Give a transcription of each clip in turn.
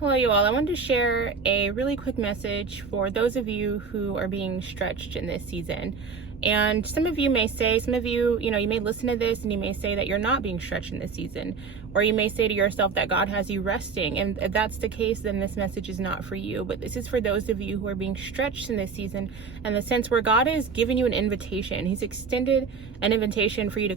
Hello, you all. I wanted to share a really quick message for those of you who are being stretched in this season. And some of you may say, you may listen to this and you may say that you're not being stretched in this season. Or you may say to yourself that God has you resting. And if that's the case, then this message is not for you. But this is for those of you who are being stretched in this season, in the sense where God is giving you an invitation. He's extended an invitation for you to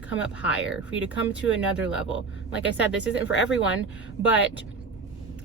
come up higher, for you to come to another level. Like I said, this isn't for everyone, but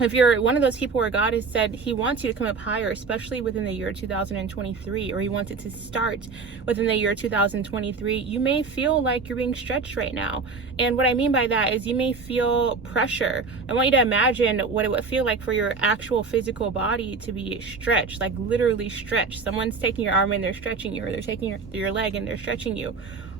if you're one of those people where God has said he wants you to come up higher, especially within the year 2023, or he wants it to start within the year 2023, you may feel like you're being stretched right now. And what I mean by that is you may feel pressure. I want you to imagine what it would feel like for your actual physical body to be stretched, like literally stretched. Someone's taking your arm and they're stretching you, or they're taking your leg and they're stretching you.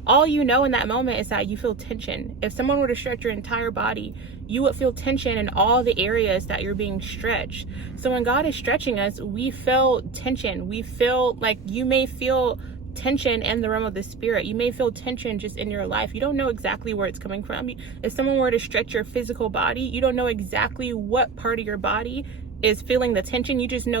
All you know in that moment is that you feel tension. If someone were to stretch your entire body, you would feel tension in all the areas that you're being stretched. So when God is stretching us, we feel tension. We feel like you may feel tension in the realm of the spirit. You may feel tension just in your life. You don't know exactly where it's coming from. If someone were to stretch your physical body, you don't know exactly what part of your body is feeling the tension. You just know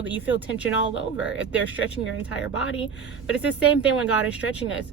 that you feel tension all over if they're stretching your entire body. But it's the same thing when God is stretching us.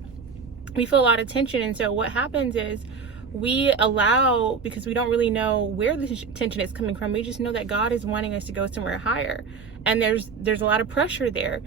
We feel a lot of tension, and so what happens is we allow, because we don't really know where the tension is coming from, we just know that God is wanting us to go somewhere higher, and there's a lot of pressure there.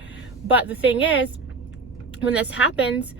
But the thing is, when this happens,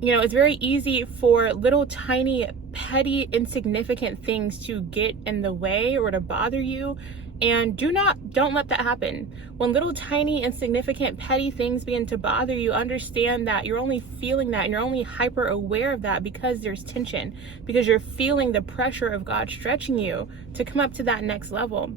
it's very easy for little tiny petty insignificant things to get in the way or to bother you. And don't let that happen. When little tiny insignificant petty things begin to bother you, understand that you're only feeling that and you're only hyper aware of that because there's tension, because you're feeling the pressure of God stretching you to come up to that next level.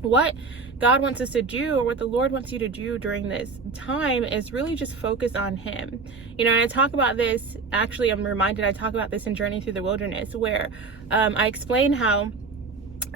What God wants us to do, or what the Lord wants you to do during this time, is really just focus on him. And I talk about this, actually I'm reminded I talk about this in Journey Through the Wilderness, where I explain how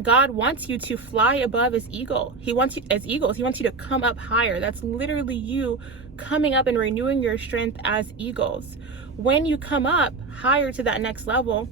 God wants you to fly above as eagles. He wants you to come up higher. That's literally you coming up and renewing your strength as eagles. When you come up higher to that next level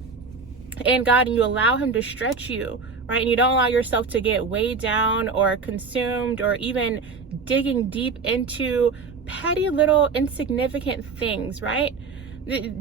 and you allow him to stretch you, right? And you don't allow yourself to get weighed down or consumed or even digging deep into petty little insignificant things, right?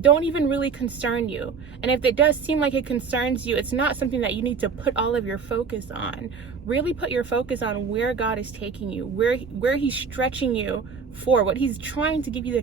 Don't even really concern you. And if it does seem like it concerns you, it's not something that you need to put all of your focus on. Really put your focus on where God is taking you, where he's stretching you for, what he's trying to give you the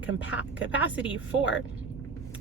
capacity for.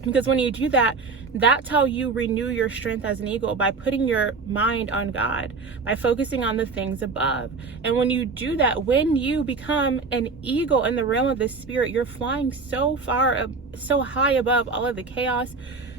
Because when you do that, that's how you renew your strength as an eagle, by putting your mind on God, by focusing on the things above. And when you do that, when you become an eagle in the realm of the spirit, you're flying so high above all of the chaos,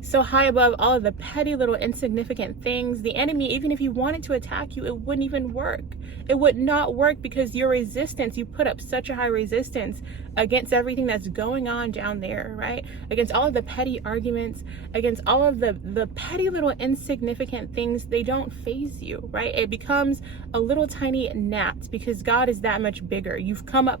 so high above all of the petty little insignificant things. The enemy, even if he wanted to attack you, it wouldn't even work. It would not work, because your resistance, you put up such a high resistance against everything that's going on down there, right? Against all of the petty arguments, against all of the petty little insignificant things. They don't faze you, right? It becomes a little tiny gnat, because God is that much bigger. You've come up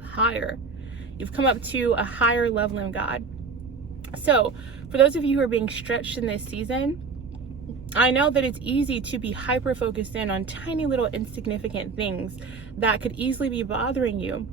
higher. You've come up to a higher level in God. So for those of you who are being stretched in this season, I know that it's easy to be hyper focused in on tiny little insignificant things that could easily be bothering you,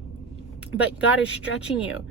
but God is stretching you.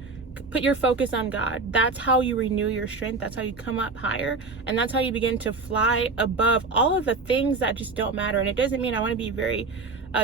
Put your focus on God. That's how you renew your strength. That's how you come up higher, and that's how you begin to fly above all of the things that just don't matter. And it doesn't mean, I want to be very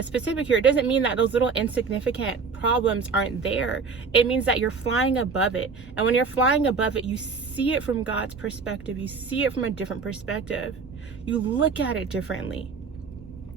specific here, it doesn't mean that those little insignificant problems aren't there. It means that you're flying above it. And when you're flying above it, you see it from God's perspective. You see it from a different perspective. You look at it differently.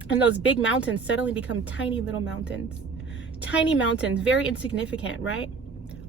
And those big mountains suddenly become tiny little mountains. Tiny mountains, very insignificant, right?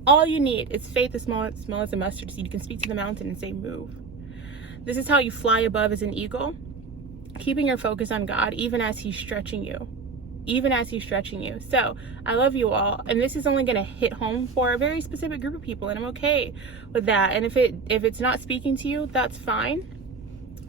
All you need is faith as small as a mustard seed. You can speak to the mountain and say, move. This is how you fly above as an eagle, keeping your focus on God, even as he's stretching you. So I love you all, and this is only going to hit home for a very specific group of people, and I'm okay with that. And if it's not speaking to you, that's fine.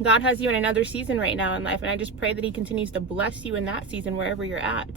God has you in another season right now in life, and I just pray that he continues to bless you in that season wherever you're at.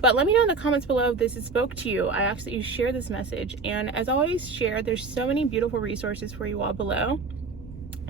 But let me know in the comments below if this spoke to you. I ask that you share this message, and as always, share. There's so many beautiful resources for you all below,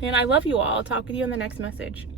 and I love you all. I'll talk with you in the next message.